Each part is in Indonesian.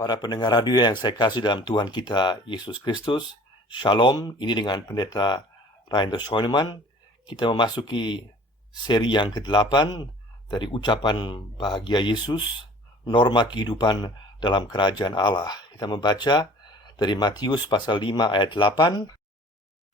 Para pendengar radio yang saya kasih dalam Tuhan kita Yesus Kristus, Shalom. Ini dengan Pendeta Rainer Schoenemann. Kita memasuki seri yang ke-8 dari ucapan bahagia Yesus, norma kehidupan dalam kerajaan Allah. Kita membaca dari Matius pasal 5 ayat 8.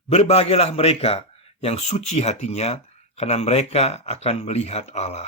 Berbahagialah mereka yang suci hatinya, karena mereka akan melihat Allah.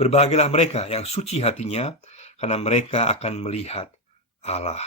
Berbahagialah mereka yang suci hatinya, karena mereka akan melihat Allah.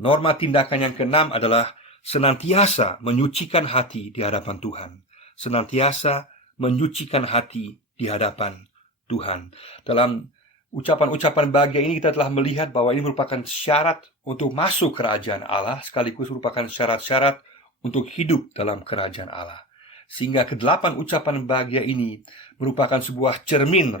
Norma tindakan yang ke-6 adalah senantiasa menyucikan hati di hadapan Tuhan. Senantiasa menyucikan hati di hadapan Tuhan. Dalam ucapan-ucapan bahagia ini kita telah melihat bahwa ini merupakan syarat untuk masuk kerajaan Allah, sekaligus merupakan syarat-syarat untuk hidup dalam kerajaan Allah. Sehingga ke-8 ucapan bahagia ini merupakan sebuah cermin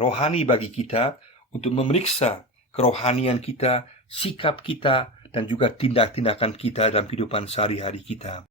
rohani bagi kita untuk memeriksa kerohanian kita, sikap kita, dan juga tindak-tindakan kita dalam kehidupan sehari-hari kita.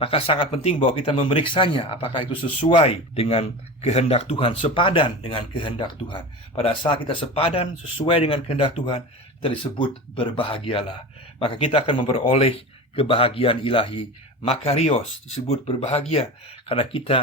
Maka sangat penting bahwa kita memeriksanya, apakah itu sesuai dengan kehendak Tuhan, sepadan dengan kehendak Tuhan. Pada saat kita sepadan, sesuai dengan kehendak Tuhan, kita disebut berbahagialah. Maka kita akan memperoleh kebahagiaan ilahi. Makarios disebut berbahagia, karena kita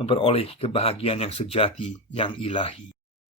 memperoleh kebahagiaan yang sejati, yang ilahi.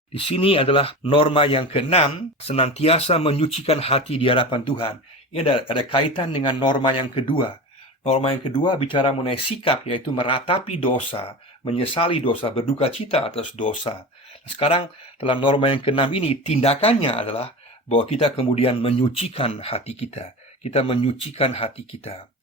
Di sini adalah norma yang ke-6, senantiasa menyucikan hati di hadapan Tuhan. Ini ada kaitan dengan norma yang kedua. Norma yang kedua bicara mengenai sikap, yaitu meratapi dosa, menyesali dosa, berduka cita atas dosa. Nah, sekarang dalam norma yang ke-6 ini, tindakannya adalah bahwa kita kemudian menyucikan hati kita. Kita menyucikan hati kita.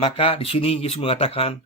Maka di sini Yesus mengatakan,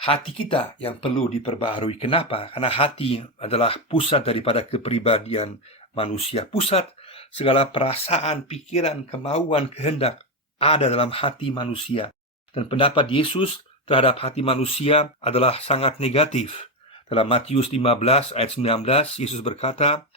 hati kita yang perlu diperbaharui. Kenapa? Karena hati adalah pusat daripada kepribadian manusia. Pusat segala perasaan, pikiran, kemauan, kehendak ada dalam hati manusia. Dan pendapat Yesus terhadap hati manusia adalah sangat negatif. Dalam Matius 15 ayat 19, Yesus berkata,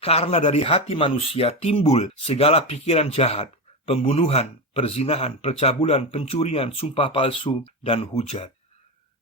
karena dari hati manusia timbul segala pikiran jahat, pembunuhan, perzinahan, percabulan, pencurian, sumpah palsu, dan hujat.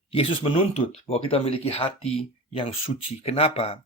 Yesus menuntut bahwa kita memiliki hati yang suci. Kenapa?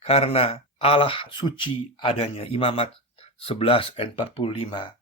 Karena Allah suci adanya. Imamat 11 ayat 45.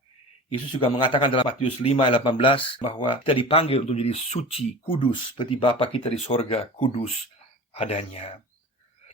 Yesus juga mengatakan dalam Matius 5 ayat 18 bahwa kita dipanggil untuk menjadi suci, kudus, seperti Bapa kita di sorga kudus adanya.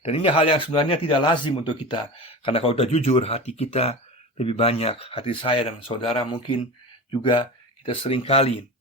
Dan ini hal yang sebenarnya tidak lazim untuk kita. Karena kalau kita jujur, hati kita lebih banyak, hati saya dan saudara mungkin juga kita seringkali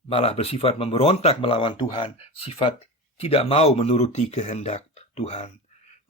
malah bersifat memberontak melawan Tuhan, sifat tidak mau menuruti kehendak Tuhan.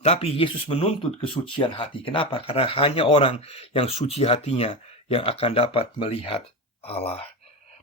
Tapi Yesus menuntut kesucian hati. Kenapa? Karena hanya orang yang suci hatinya yang akan dapat melihat Allah.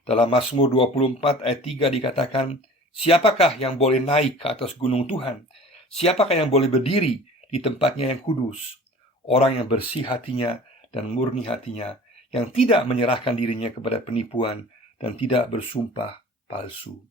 Dalam Mazmur 24 ayat 3 dikatakan, siapakah yang boleh naik ke atas gunung Tuhan? Siapakah yang boleh berdiri di tempatnya yang kudus? Orang yang bersih hatinya dan murni hatinya, yang tidak menyerahkan dirinya kepada penipuan dan tidak bersumpah palsu.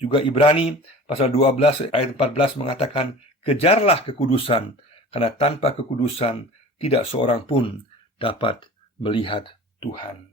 Juga Ibrani pasal 12 ayat 14 mengatakan, kejarlah kekudusan, karena tanpa kekudusan tidak seorang pun dapat melihat Tuhan.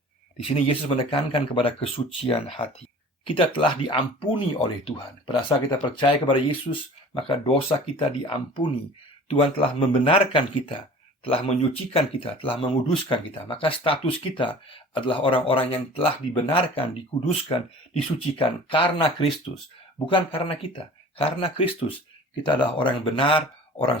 Di sini Yesus menekankan kepada kesucian hati. Kita telah diampuni oleh Tuhan. Pada saat kita percaya kepada Yesus, maka dosa kita diampuni. Tuhan telah membenarkan kita, telah menyucikan kita, telah menguduskan kita. Maka status kita adalah orang-orang yang telah dibenarkan, dikuduskan, disucikan karena Kristus. Bukan karena kita, karena Kristus. Kita adalah orang yang benar, orang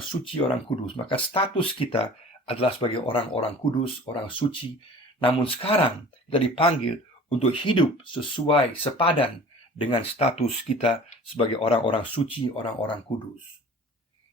suci, orang kudus. Maka status kita adalah sebagai orang-orang kudus, orang suci. Namun sekarang kita dipanggil untuk hidup sesuai, sepadan dengan status kita sebagai orang-orang suci, orang-orang kudus.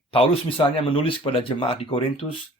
Paulus misalnya menulis kepada jemaat di Korintus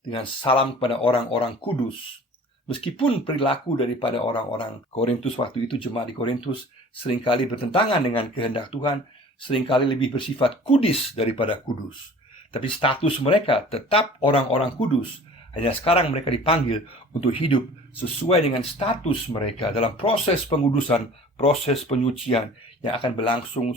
dengan salam kepada orang-orang kudus. Meskipun perilaku daripada orang-orang Korintus waktu itu, jemaat di Korintus, seringkali bertentangan dengan kehendak Tuhan, seringkali lebih bersifat kudis daripada kudus. Tapi status mereka tetap orang-orang kudus. Hanya sekarang mereka dipanggil untuk hidup sesuai dengan status mereka dalam proses pengudusan, proses penyucian yang akan berlangsung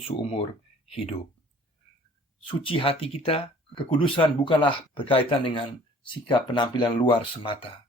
seumur hidup. Suci hati kita, kekudusan bukanlah berkaitan dengan sikap penampilan luar semata.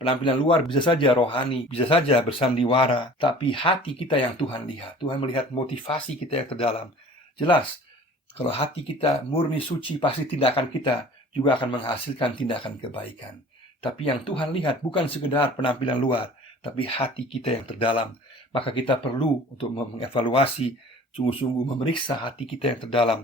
Penampilan luar bisa saja rohani, bisa saja bersandiwara, tapi hati kita yang Tuhan lihat. Tuhan melihat motivasi kita yang terdalam. Jelas, kalau hati kita murni suci, pasti tindakan kita juga akan menghasilkan tindakan kebaikan. Tapi yang Tuhan lihat bukan sekedar penampilan luar, tapi hati kita yang terdalam. Maka kita perlu untuk mengevaluasi, sungguh-sungguh memeriksa hati kita yang terdalam,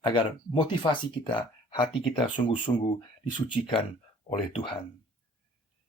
agar motivasi kita, hati kita sungguh-sungguh disucikan oleh Tuhan.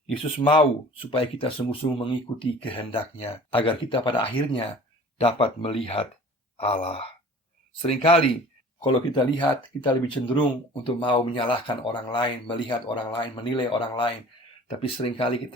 Yesus mau supaya kita sungguh-sungguh mengikuti kehendak-Nya, agar kita pada akhirnya dapat melihat Allah. Seringkali kalau kita lihat, kita lebih cenderung untuk mau menyalahkan orang lain, melihat orang lain, menilai orang lain. Tapi seringkali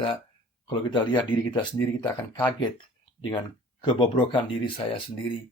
kalau kita lihat diri kita sendiri, kita akan kaget dengan kebobrokan diri saya sendiri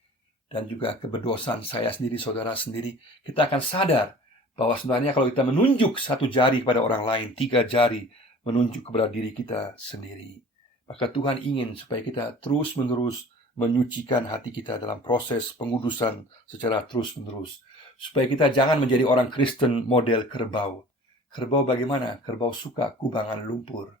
dan juga keberdosan saya sendiri, saudara sendiri. Kita akan sadar bahwa sebenarnya kalau kita menunjuk 1 jari kepada orang lain, 3 jari menunjuk kepada diri kita sendiri. Maka Tuhan ingin supaya kita terus-menerus menyucikan hati kita dalam proses pengudusan secara terus-menerus, supaya kita jangan menjadi orang Kristen model kerbau. Kerbau bagaimana? Kerbau suka kubangan lumpur.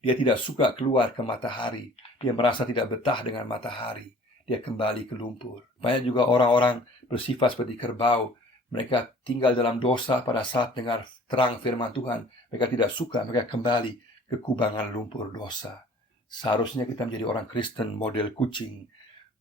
Dia tidak suka keluar ke matahari. Dia merasa tidak betah dengan matahari. Dia kembali ke lumpur. Banyak juga orang-orang bersifat seperti kerbau. Mereka tinggal dalam dosa pada saat dengar terang firman Tuhan. Mereka tidak suka, mereka kembali ke kubangan lumpur dosa. Seharusnya kita menjadi orang Kristen model kucing.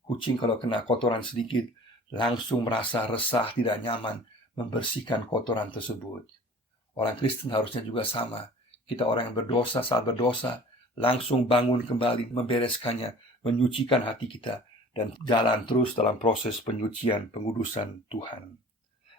Kucing kalau kena kotoran sedikit, langsung merasa resah, tidak nyaman, membersihkan kotoran tersebut. Orang Kristen harusnya juga sama. Kita orang yang berdosa, saat berdosa, langsung bangun kembali, membereskannya, menyucikan hati kita, dan jalan terus dalam proses penyucian, pengudusan Tuhan.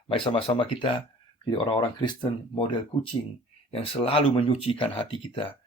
Mari sama-sama kita jadi orang-orang Kristen model kucing yang selalu menyucikan hati kita,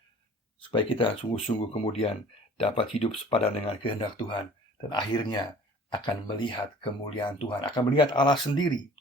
supaya kita sungguh-sungguh kemudian dapat hidup sepadan dengan kehendak Tuhan, dan akhirnya akan melihat kemuliaan Tuhan, akan melihat Allah sendiri.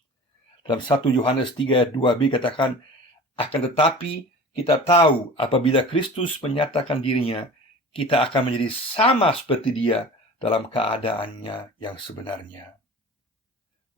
Dalam 1 Yohanes 3 ayat 2b katakan, akan tetapi kita tahu apabila Kristus menyatakan dirinya, kita akan menjadi sama seperti Dia dalam keadaannya yang sebenarnya.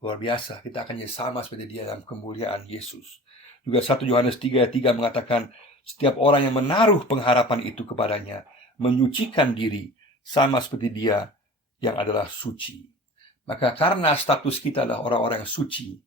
Luar biasa, kita akan jadi sama seperti Dia dalam kemuliaan Yesus. Juga 1 Yohanes 3 ayat 3 mengatakan, setiap orang yang menaruh pengharapan itu kepadanya, menyucikan diri, sama seperti Dia yang adalah suci. Maka karena status kita adalah orang-orang yang suci,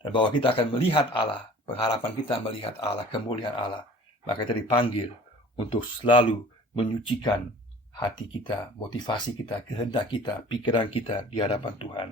dan bahwa kita akan melihat Allah, pengharapan kita melihat Allah, kemuliaan Allah, maka kita dipanggil untuk selalu menyucikan hati kita, motivasi kita, kehendak kita, pikiran kita di hadapan Tuhan.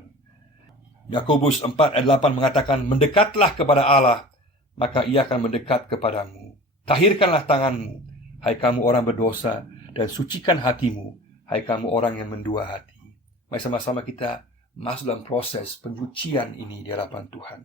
Yakobus 4 ayat 8 mengatakan, mendekatlah kepada Allah, maka Ia akan mendekat kepadamu. Tahirkanlah tanganmu, hai kamu orang berdosa, dan sucikan hatimu, hai kamu orang yang mendua hati. Mari sama-sama kita masuk dalam proses penyucian ini di hadapan Tuhan.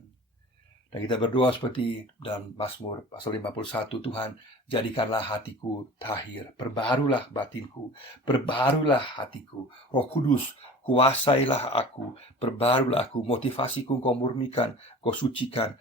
Dan kita berdoa seperti dalam Mazmur pasal 51, Tuhan, jadikanlah hatiku tahir, perbaharulah batinku, perbaharulah hatiku. Roh Kudus, kuasailah aku, perbaharulah aku, motivasiku Kau murnikan, Kau sucikan,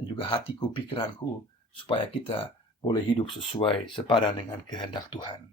dan juga hatiku, pikiranku, supaya kita boleh hidup sesuai sepadan dengan kehendak Tuhan.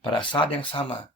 Pada saat yang sama,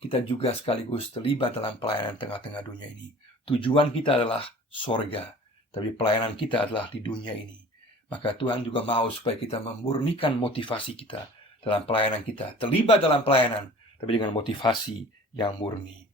kita juga sekaligus terlibat dalam pelayanan tengah-tengah dunia ini. Tujuan kita adalah sorga, tapi pelayanan kita adalah di dunia ini. Maka Tuhan juga mau supaya kita memurnikan motivasi kita dalam pelayanan kita. Terlibat dalam pelayanan, tapi dengan motivasi yang murni.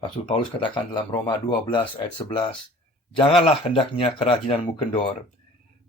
Rasul Paulus katakan dalam Roma 12 ayat 11, janganlah hendaknya kerajinanmu kendor,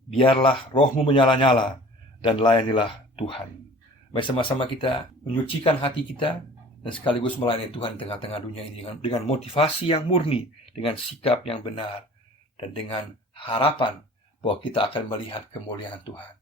biarlah rohmu menyala-nyala, dan layanilah Tuhan. Mari sama-sama kita menyucikan hati kita dan sekaligus melayani Tuhan di tengah-tengah dunia ini dengan motivasi yang murni, dengan sikap yang benar, dan dengan harapan bahwa kita akan melihat kemuliaan Tuhan.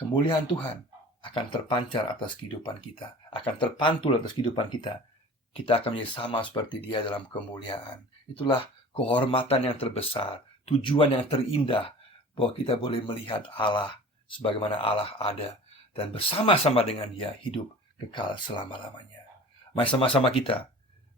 Kemuliaan Tuhan akan terpancar atas kehidupan kita, akan terpantul atas kehidupan kita. Kita akan menjadi sama seperti Dia dalam kemuliaan. Itulah kehormatan yang terbesar, tujuan yang terindah, bahwa kita boleh melihat Allah sebagaimana Allah ada, dan bersama-sama dengan Dia hidup kekal selama-lamanya. Mari sama-sama kita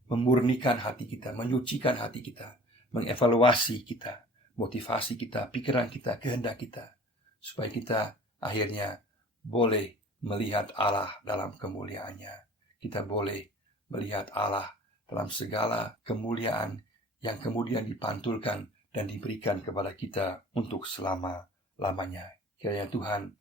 memurnikan hati kita, menyucikan hati kita, mengevaluasi kita, motivasi kita, pikiran kita, kehendak kita, supaya kita akhirnya boleh melihat Allah dalam kemuliaannya. Kita boleh melihat Allah dalam segala kemuliaan yang kemudian dipantulkan dan diberikan kepada kita untuk selama-lamanya. Kiranya Tuhan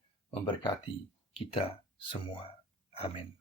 memberkati kita semua. Amin.